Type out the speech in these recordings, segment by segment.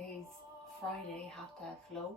today's Friday Hatha flow.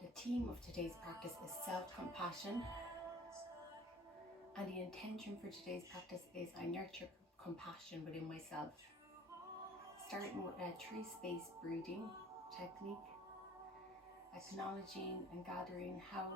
The theme of today's practice is self-compassion, and the intention for today's practice is I nurture compassion within myself, starting with a 3-space breathing technique, acknowledging and gathering how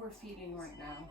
we're feeling right now.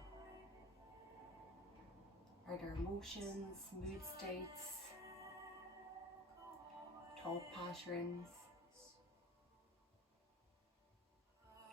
Are there emotions, mood states, thought patterns?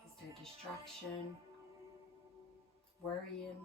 Is there distraction, worrying?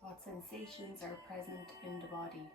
What sensations are present in the body?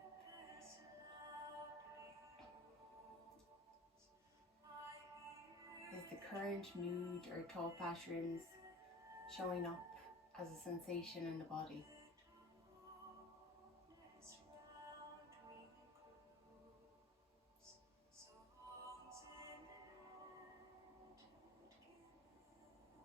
Is the current mood or thought patterns showing up as a sensation in the body?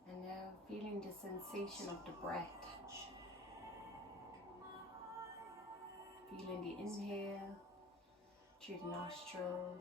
And now feeling the sensation of the breath. Feeling the inhale through the nostrils,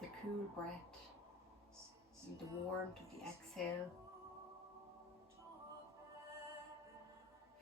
the cool breath, and the warmth of the exhale.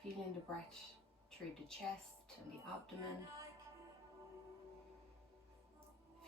Feeling the breath through the chest and the abdomen.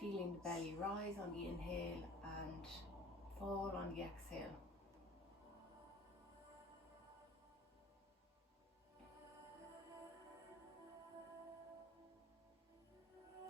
Feeling the belly rise on the inhale and fall on the exhale.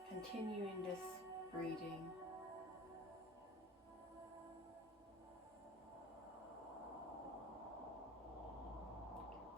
Continuing this breathing.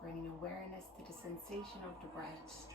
Bringing awareness to the sensation of the breath.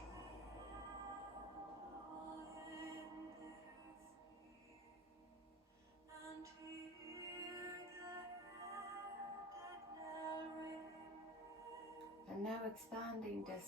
And now expanding this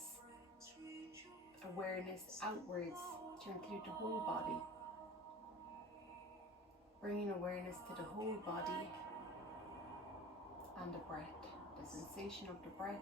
awareness outwards to include the whole body. Bringing awareness to the whole body and the breath, the sensation of the breath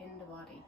in the body.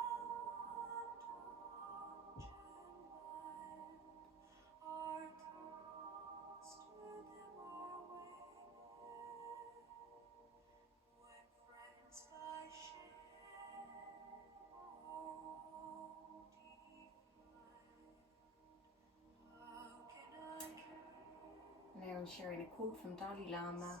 Now I'm sharing a quote from Dalai Lama.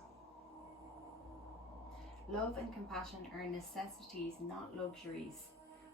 Love and compassion are necessities, not luxuries.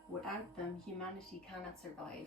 Without them, humanity cannot survive.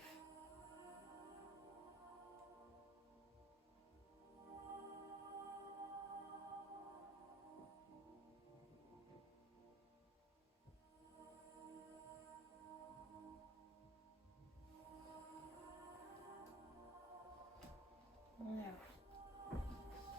Now,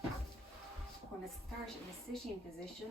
I'm going to start in a sitting position.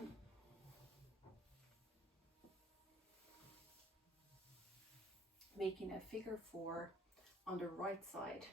Making a figure 4 on the right side.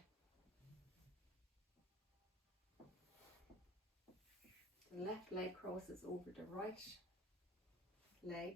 The left leg crosses over the right leg.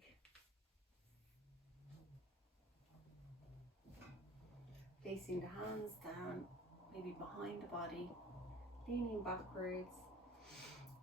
Placing the hands down, maybe behind the body, leaning backwards,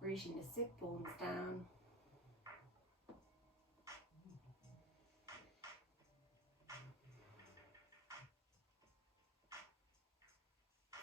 reaching the sit bones down.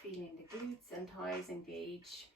Feeling the glutes and thighs engage.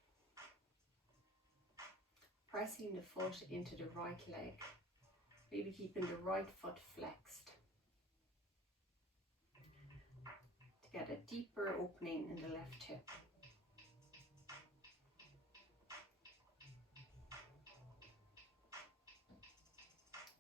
Pressing the foot into the right leg. Maybe keeping the right foot flexed. To get a deeper opening in the left hip.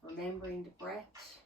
Remembering the breath.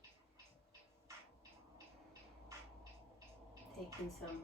Taking some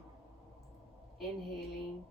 inhaling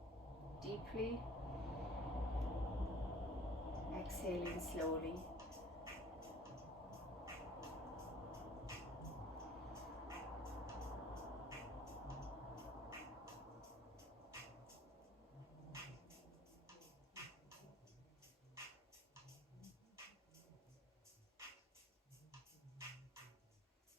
deeply, exhaling slowly.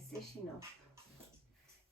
sitting up.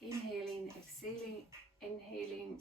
Inhaling, exhaling, inhaling,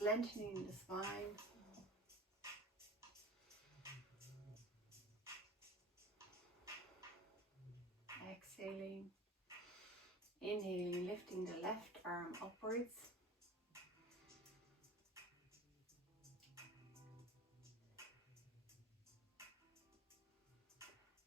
lengthening the spine. Exhaling, inhaling, lifting the left arm upwards.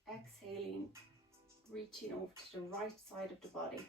Exhaling, reaching over to the right side of the body.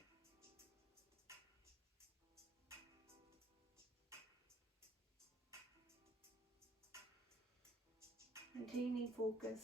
Maintaining focus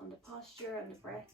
on the posture and the breath.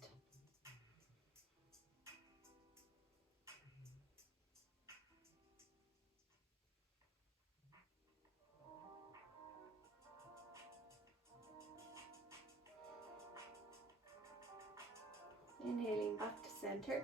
Inhaling back to center,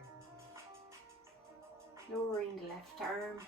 lowering the left arm,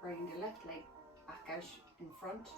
bringing the left leg back out in front,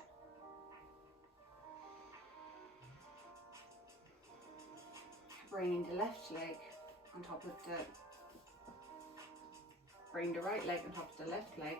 bringing the left leg on top of bring the right leg on top of the left leg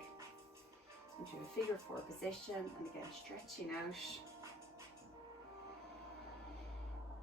into a figure four position, and again stretching out,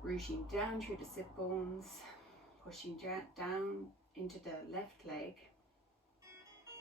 rooting down through the sit bones, pushing down into the left leg,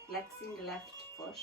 flexing the left foot,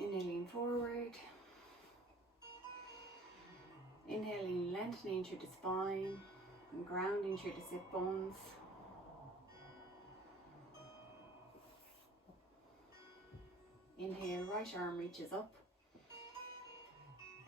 inhaling forward, inhaling, lengthening through the spine and grounding through the sit bones. Inhale, right arm reaches up.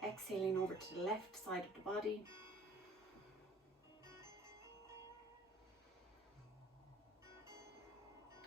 Exhaling over to the left side of the body.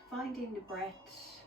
Finding the breath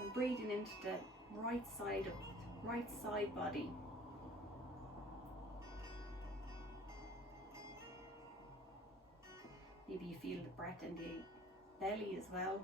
and breathing into the right side body. Maybe you feel the breath in the belly as well.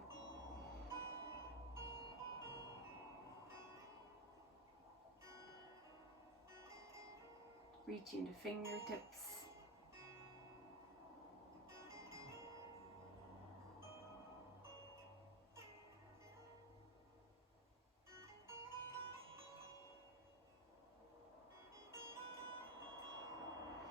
Reaching the fingertips.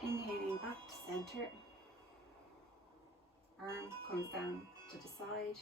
Inhaling back to center. Arm comes down to the side.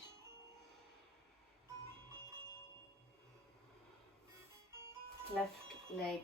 Left leg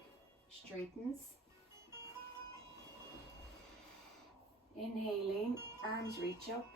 straightens. Inhaling, arms reach up.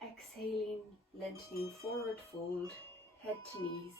Exhaling, lengthening forward fold, head to knees.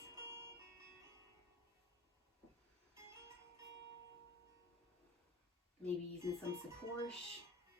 Maybe using some support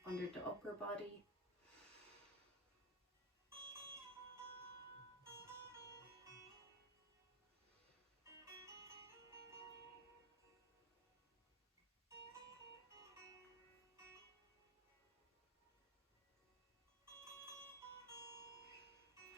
under the upper body.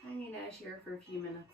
Hanging out here for a few minutes.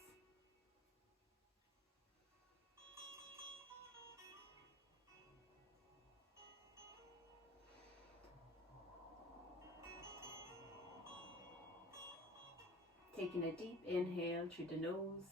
Taking a deep inhale through the nose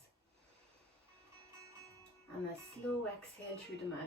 and a slow exhale through the mouth.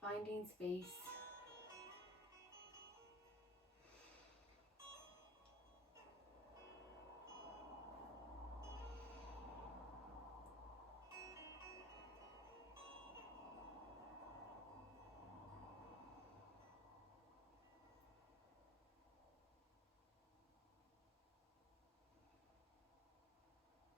Finding space.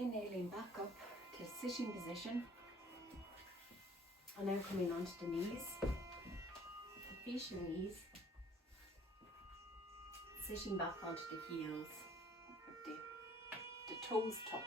Inhaling back up to sitting position. And now coming onto the knees, the feet and knees, sitting back onto the heels, the toes tucked.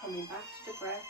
Coming back to the breath.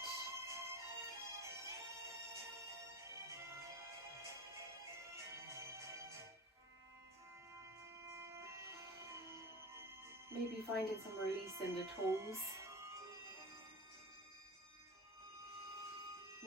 Maybe finding some release in the toes.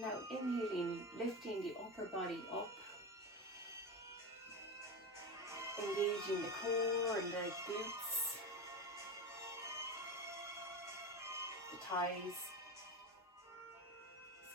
Now inhaling, lifting the upper body up, engaging the core and the glutes, the thighs,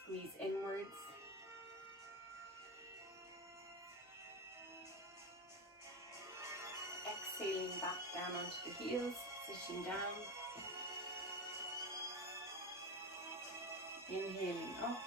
squeeze inwards. Exhaling back down onto the heels, sitting down. Inhaling up.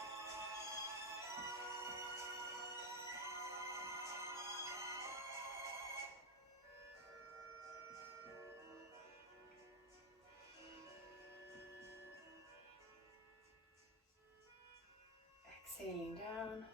Exhaling down.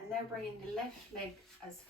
And now bringing the left leg as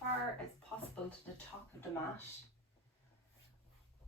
far as possible to the top of the mat.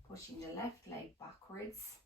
Pushing the left leg backwards.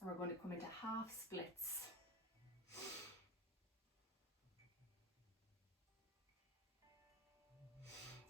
And we're going to come into half splits.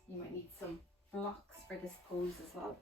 You might need some blocks for this pose as well.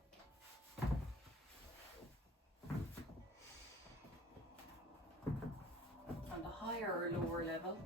On the higher or lower level.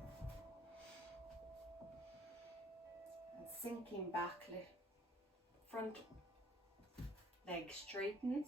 And sinking back, front leg straightens.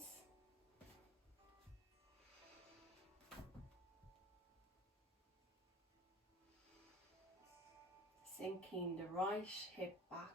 Sinking the right hip back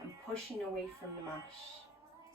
and pushing away from the mat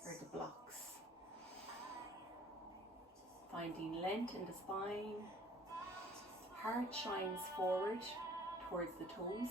or the blocks. Finding length in the spine. Heart shines forward towards the toes.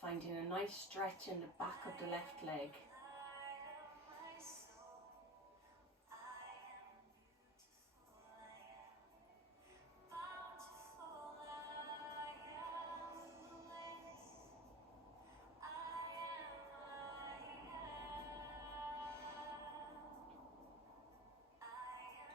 Finding a nice stretch in the back of the left leg.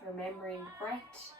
Remembering the breath.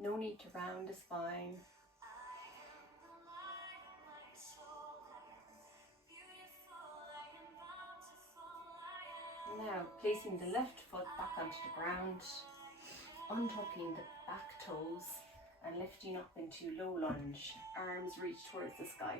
No need to round the spine. Now placing the left foot back onto the ground, untucking the back toes and lifting up into low lunge. Arms reach towards the sky.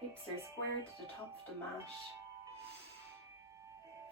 Hips are squared to the top of the mat.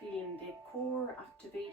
Feeling the core activate.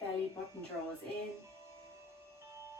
Belly button draws in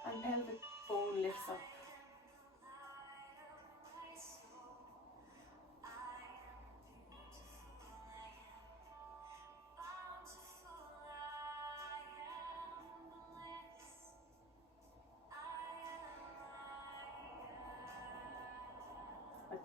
and pelvic bone lifts up.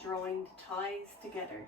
Drawing the thighs together.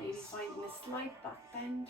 Maybe finding a slight back bend.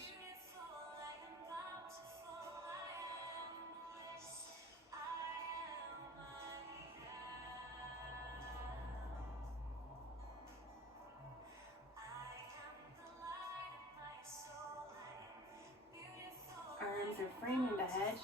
are framing the head.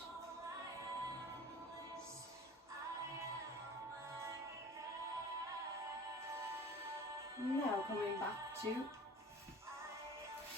Now coming back to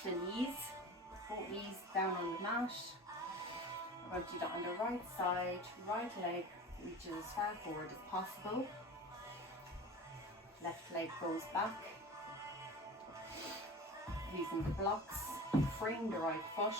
the knees, both knees down on the mat. We're going to do that on the right side. Right leg reaches as far forward as possible. Left leg goes back. Using the blocks, frame the right foot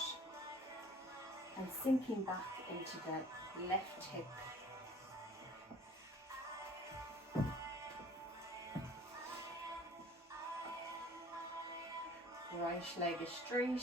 and sinking back into the left hip. Right leg is straight.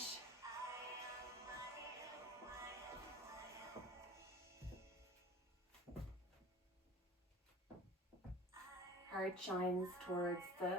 Heart shines towards the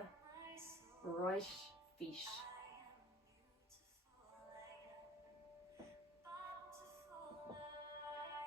right feet.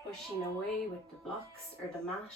Pushing away with the blocks or the mat.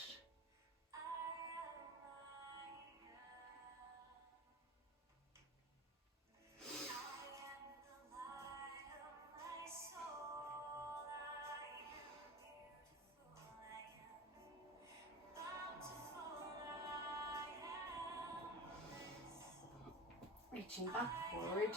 Reaching back forward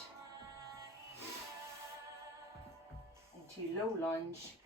into low lunge.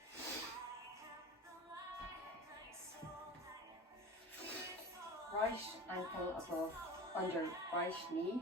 Right ankle above under right knee.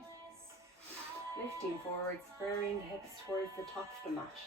Lifting forward, squaring the hips towards the top of the mat.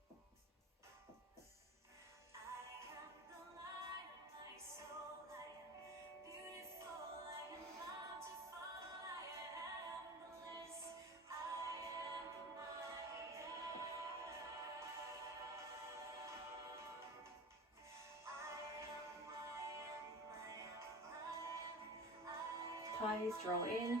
Thighs draw in.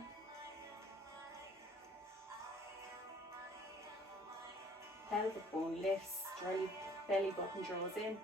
Pelvic bone lifts, belly button draws in.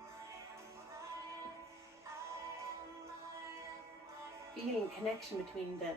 Feeling connection between the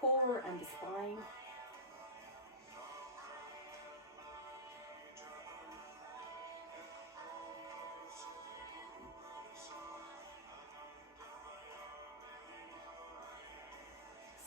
core and the spine.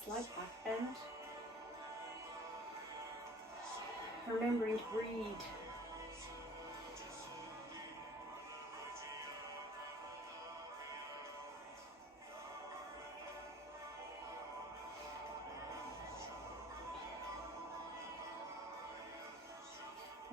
Slight back bend. Remembering to breathe.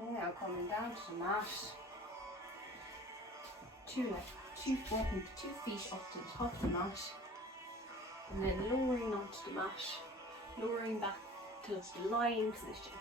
And now coming down to the mat. Two feet up to the top of the mat. And then lowering onto the mat. Lowering back to the lying position.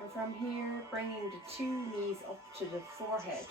And from here, bringing the two knees up to the forehead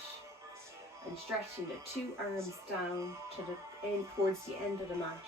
and stretching the two arms down to the end, towards the end of the mat.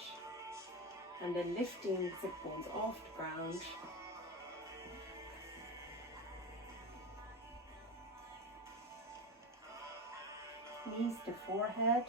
And then lifting the sit bones off the ground. Knees to forehead.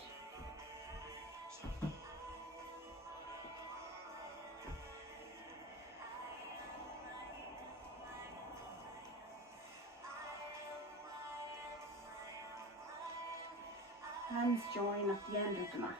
Hands join at the end of the mat.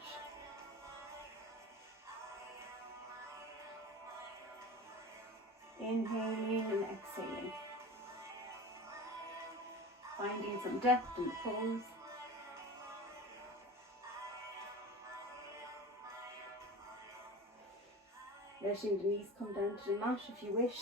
Inhaling and exhaling. Finding some depth in the pose. Letting the knees come down to the mat if you wish.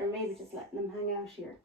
Or maybe just letting them hang out here.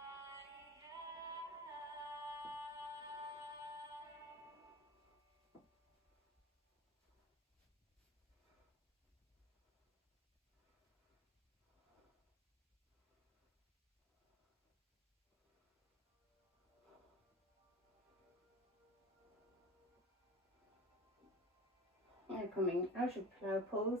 Forehead coming out of plow pose,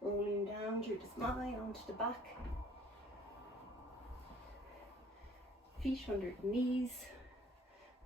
rolling down through the spine onto the back. Feet under the knees,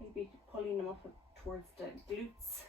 maybe pulling them up towards the glutes.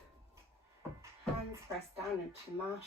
Hands pressed down into the mat.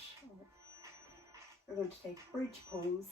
We're going to take bridge pose.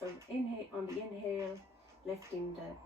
So inhale, on the inhale, lifting the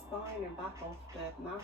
spine or back off the mat.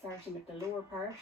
Starting with the lower part.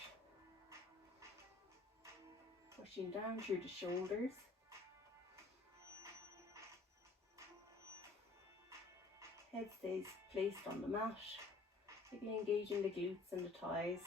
Pushing down through the shoulders. Head stays placed on the mat, maybe engaging the glutes and the thighs.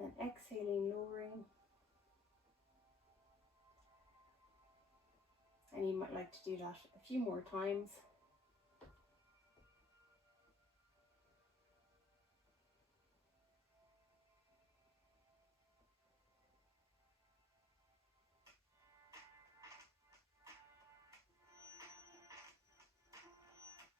And exhaling, lowering. And you might like to do that a few more times.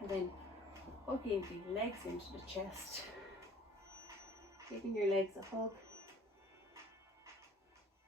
And then hugging the legs into the chest, giving your legs a hug.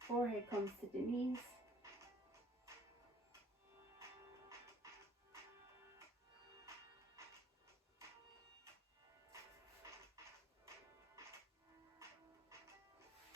Forehead comes to the knees.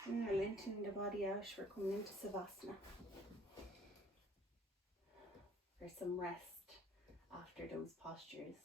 And now lengthening the body out, we're coming into Savasana for some rest after those postures.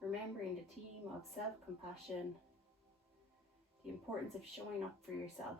Remembering the theme of self-compassion, the importance of showing up for yourself.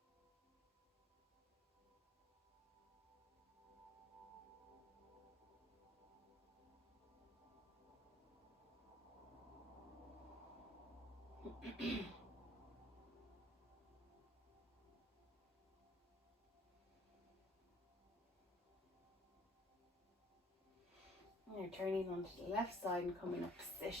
And you're turning onto the left side and coming up to sit.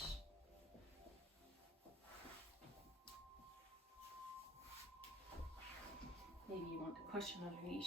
Maybe you want a cushion underneath.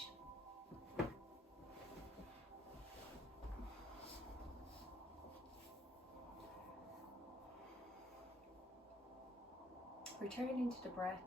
Returning to the breath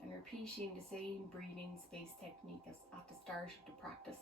and repeating the same breathing space technique as at the start of the practice.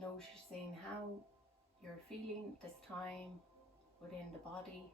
Noticing how you're feeling this time within the body.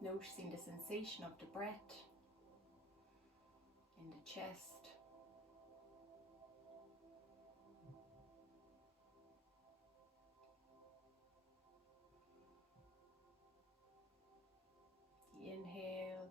Noticing the sensation of the breath in the chest. The inhale,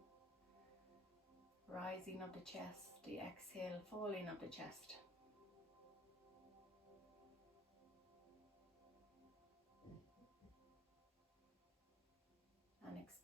rising of the chest, the exhale, falling of the chest.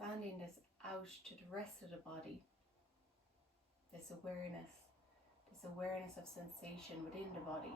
expanding this out to the rest of the body. This awareness of sensation within the body.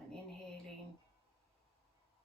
And inhaling,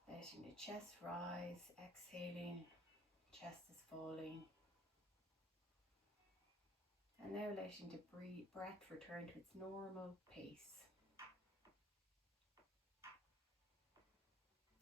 letting the chest rise, exhaling, chest is falling. And now letting the breath return to its normal pace.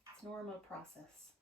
Its normal process.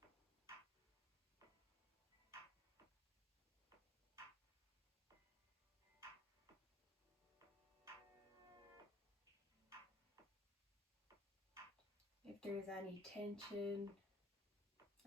If there's any tension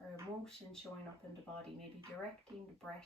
or emotion showing up in the body, maybe directing the breath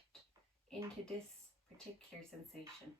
into this particular sensation.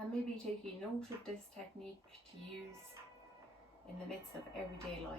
And maybe taking note of this technique to use in the midst of everyday life.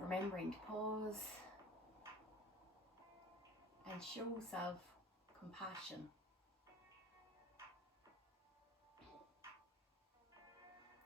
Remembering to pause and show self-compassion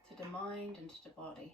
to the mind and to the body.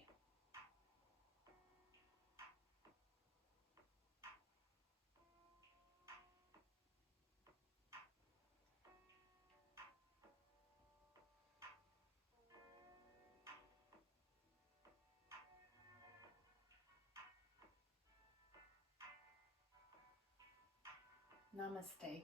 Namaste.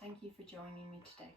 Thank you for joining me today.